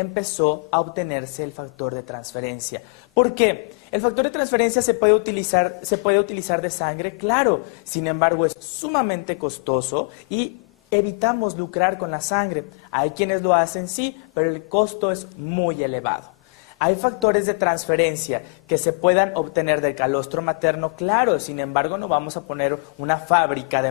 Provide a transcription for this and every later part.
empezó a obtenerse el factor de transferencia. ¿Por qué? ¿El factor de transferencia se puede utilizar de sangre? Claro, sin embargo es sumamente costoso y evitamos lucrar con la sangre. Hay quienes lo hacen, sí, pero el costo es muy elevado. ¿Hay factores de transferencia que se puedan obtener del calostro materno? Claro, sin embargo no vamos a poner una fábrica de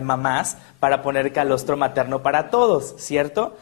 mamás para poner calostro materno para todos, ¿cierto?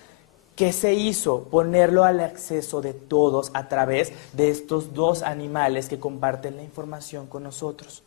¿Qué se hizo? Ponerlo al acceso de todos a través de estos dos animales que comparten la información con nosotros.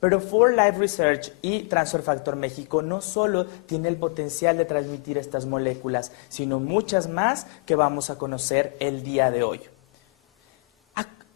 Pero 4Life Research y Transfer Factor México no solo tiene el potencial de transmitir estas moléculas, sino muchas más que vamos a conocer el día de hoy.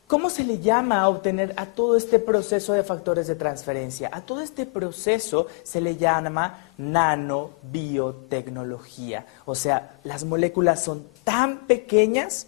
¿Cómo se le llama a obtener a todo este proceso de factores de transferencia? A todo este proceso se le llama nanobiotecnología. O sea, las moléculas son tan pequeñas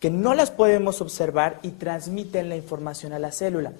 que no las podemos observar y transmiten la información a la célula.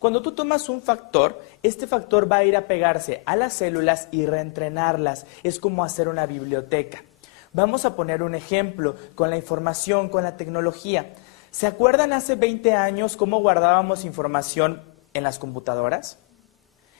Cuando tú tomas un factor, este factor va a ir a pegarse a las células y reentrenarlas. Es como hacer una biblioteca. Vamos a poner un ejemplo con la información, con la tecnología. ¿Se acuerdan hace 20 años cómo guardábamos información en las computadoras?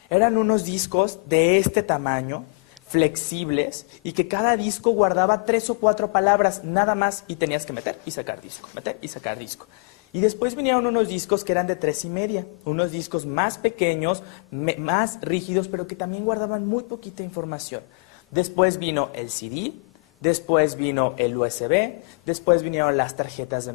Eran unos discos de este tamaño, flexibles, y que cada disco guardaba 3 o 4 palabras, nada más, y tenías que meter y sacar disco, meter y sacar disco. Y después vinieron unos discos que eran de 3,5, unos discos más pequeños, más rígidos, pero que también guardaban muy poquita información. Después vino el CD, después vino el USB, después vinieron las tarjetas de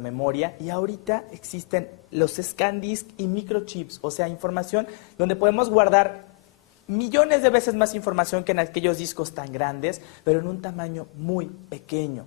memoria y ahorita existen los ScanDisk y microchips, o sea, información donde podemos guardar millones de veces más información que en aquellos discos tan grandes, pero en un tamaño muy pequeño.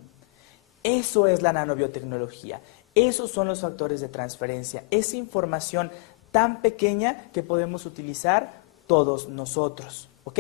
Eso es la nanobiotecnología, esos son los factores de transferencia, esa información tan pequeña que podemos utilizar todos nosotros, ¿ok?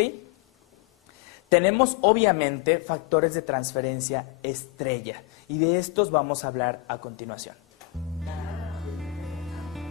Tenemos obviamente factores de transferencia estrella y de estos vamos a hablar a continuación.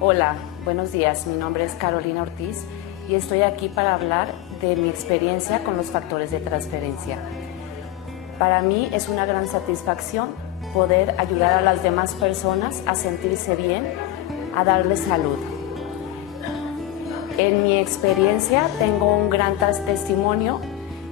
Hola, buenos días, mi nombre es Carolina Ortiz y estoy aquí para hablar de mi experiencia con los factores de transferencia. Para mí es una gran satisfacción poder ayudar a las demás personas a sentirse bien, a darles salud. En mi experiencia tengo un gran testimonio.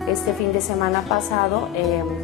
Este fin de semana pasado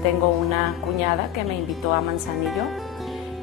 tengo una cuñada que me invitó a Manzanillo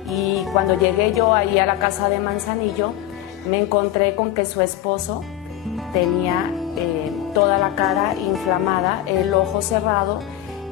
y cuando llegué yo ahí a la casa de Manzanillo me encontré con que su esposo tenía toda la cara inflamada, el ojo cerrado,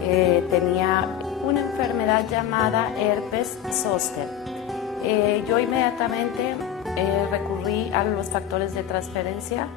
tenía una enfermedad llamada herpes zóster. Yo inmediatamente recurrí a los factores de transferencia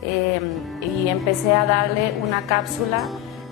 y empecé a darle una cápsula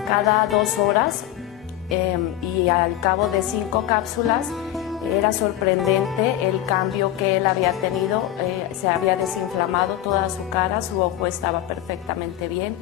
cada 2 horas y al cabo de 5 cápsulas era sorprendente el cambio que él había tenido, se había desinflamado toda su cara, su ojo estaba perfectamente bien.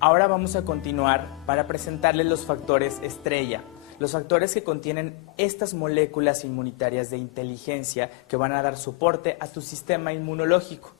Ahora vamos a continuar para presentarles los factores estrella, los factores que contienen estas moléculas inmunitarias de inteligencia que van a dar soporte a tu sistema inmunológico.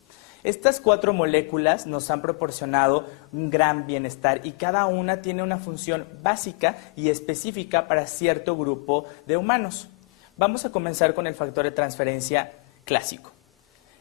Estas 4 moléculas nos han proporcionado un gran bienestar y cada una tiene una función básica y específica para cierto grupo de humanos. Vamos a comenzar con el factor de transferencia clásico.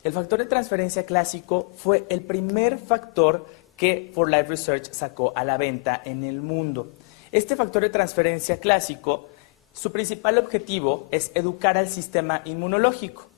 El factor de transferencia clásico fue el primer factor que 4Life Research sacó a la venta en el mundo. Este factor de transferencia clásico, su principal objetivo es educar al sistema inmunológico.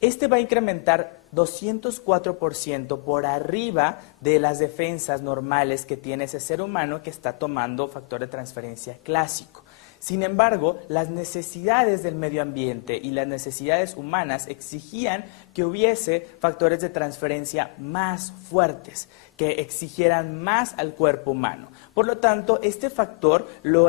Este va a incrementar 204% por arriba de las defensas normales que tiene ese ser humano que está tomando factor de transferencia clásico. Sin embargo, las necesidades del medio ambiente y las necesidades humanas exigían que hubiese factores de transferencia más fuertes, que exigieran más al cuerpo humano. Por lo tanto, este factor lo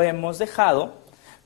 hemos dejado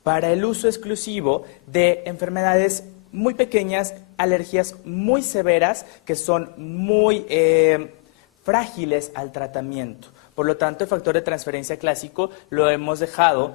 para el uso exclusivo de enfermedades muy pequeñas, alergias muy severas que son muy frágiles al tratamiento. Por lo tanto, el factor de transferencia clásico lo hemos dejado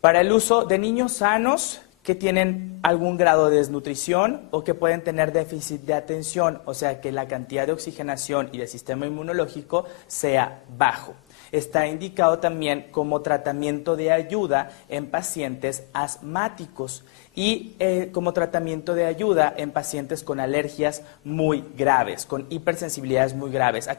para el uso de niños sanos que tienen algún grado de desnutrición o que pueden tener déficit de atención, o sea que la cantidad de oxigenación y del sistema inmunológico sea bajo. Está indicado también como tratamiento de ayuda en pacientes asmáticos y como tratamiento de ayuda en pacientes con alergias muy graves, con hipersensibilidades muy graves. ¿A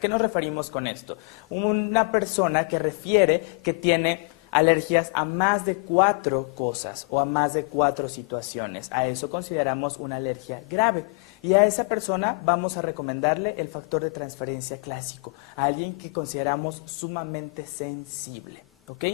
qué nos referimos con esto? Una persona que refiere que tiene alergias a más de 4 cosas o a más de 4 situaciones. A eso consideramos una alergia grave. Y a esa persona vamos a recomendarle el factor de transferencia clásico, a alguien que consideramos sumamente sensible. ¿Ok?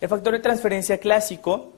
El factor de transferencia clásico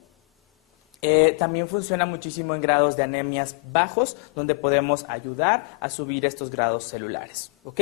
también funciona muchísimo en grados de anemias bajos, donde podemos ayudar a subir estos grados celulares. ¿Ok?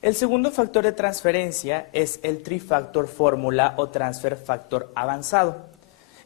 El segundo factor de transferencia es el trifactor fórmula o transfer factor avanzado.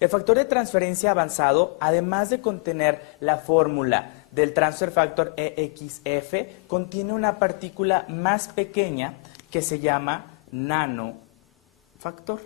El factor de transferencia avanzado, además de contener la fórmula del transfer factor EXF, contiene una partícula más pequeña que se llama nanofactor.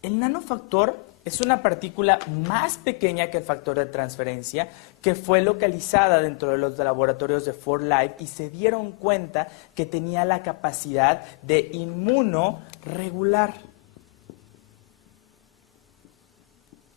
El nanofactor es una partícula más pequeña que el factor de transferencia que fue localizada dentro de los laboratorios de 4Life y se dieron cuenta que tenía la capacidad de inmunorregular.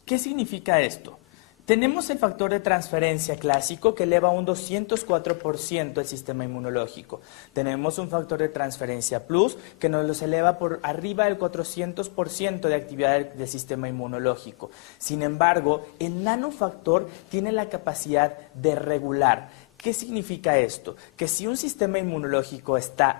¿Qué significa esto? Tenemos el factor de transferencia clásico que eleva un 204% el sistema inmunológico. Tenemos un factor de transferencia plus que nos los eleva por arriba del 400% de actividad del sistema inmunológico. Sin embargo, el nanofactor tiene la capacidad de regular. ¿Qué significa esto? Que si un sistema inmunológico está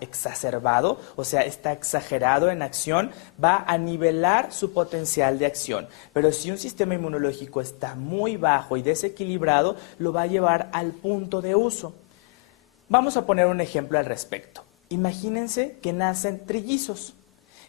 exacerbado, o sea, está exagerado en acción, va a nivelar su potencial de acción. Pero si un sistema inmunológico está muy bajo y desequilibrado, lo va a llevar al punto de uso. Vamos a poner un ejemplo al respecto. Imagínense que nacen trillizos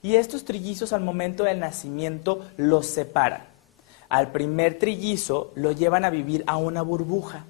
y estos trillizos al momento del nacimiento los separan. Al primer trillizo lo llevan a vivir a una burbuja.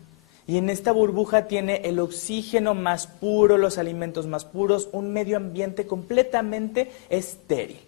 Y en esta burbuja tiene el oxígeno más puro, los alimentos más puros, un medio ambiente completamente estéril.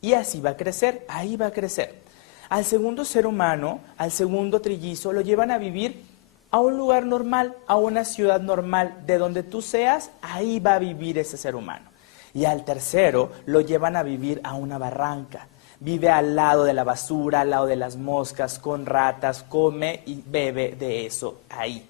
Y así va a crecer, ahí va a crecer. Al segundo ser humano, al segundo trillizo, lo llevan a vivir a un lugar normal, a una ciudad normal. De donde tú seas, ahí va a vivir ese ser humano. Y al tercero, lo llevan a vivir a una barranca. Vive al lado de la basura, al lado de las moscas, con ratas, come y bebe de eso ahí.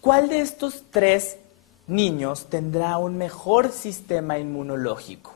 ¿Cuál de estos 3 niños tendrá un mejor sistema inmunológico?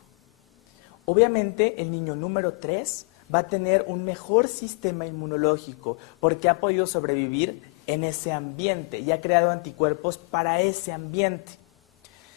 Obviamente el niño número 3 va a tener un mejor sistema inmunológico porque ha podido sobrevivir en ese ambiente y ha creado anticuerpos para ese ambiente.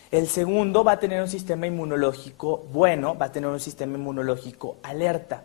El segundo va a tener un sistema inmunológico bueno, va a tener un sistema inmunológico alerta.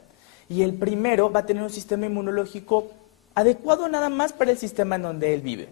Y el primero va a tener un sistema inmunológico adecuado nada más para el sistema en donde él vive.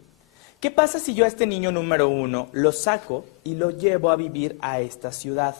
¿Qué pasa si yo a este niño número 1 lo saco y lo llevo a vivir a esta ciudad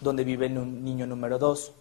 donde vive el niño número 2?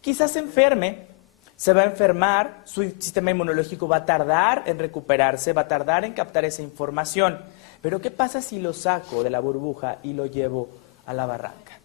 Quizás se enferme, se va a enfermar, su sistema inmunológico va a tardar en recuperarse, va a tardar en captar esa información. Pero ¿qué pasa si lo saco de la burbuja y lo llevo a la barranca?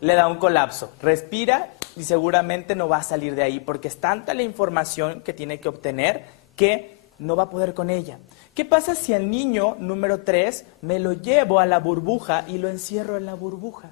Le da un colapso, respira y seguramente no va a salir de ahí porque es tanta la información que tiene que obtener que no va a poder con ella. ¿Qué pasa si al niño número 3 me lo llevo a la burbuja y lo encierro en la burbuja?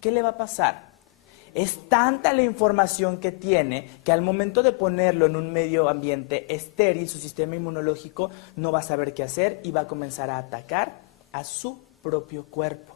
¿Qué le va a pasar? Es tanta la información que tiene que al momento de ponerlo en un medio ambiente estéril, su sistema inmunológico no va a saber qué hacer y va a comenzar a atacar a su propio cuerpo.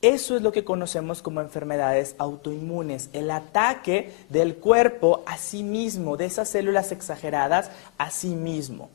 Eso es lo que conocemos como enfermedades autoinmunes, el ataque del cuerpo a sí mismo, de esas células exageradas a sí mismo.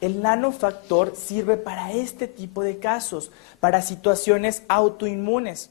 El nanofactor sirve para este tipo de casos, para situaciones autoinmunes.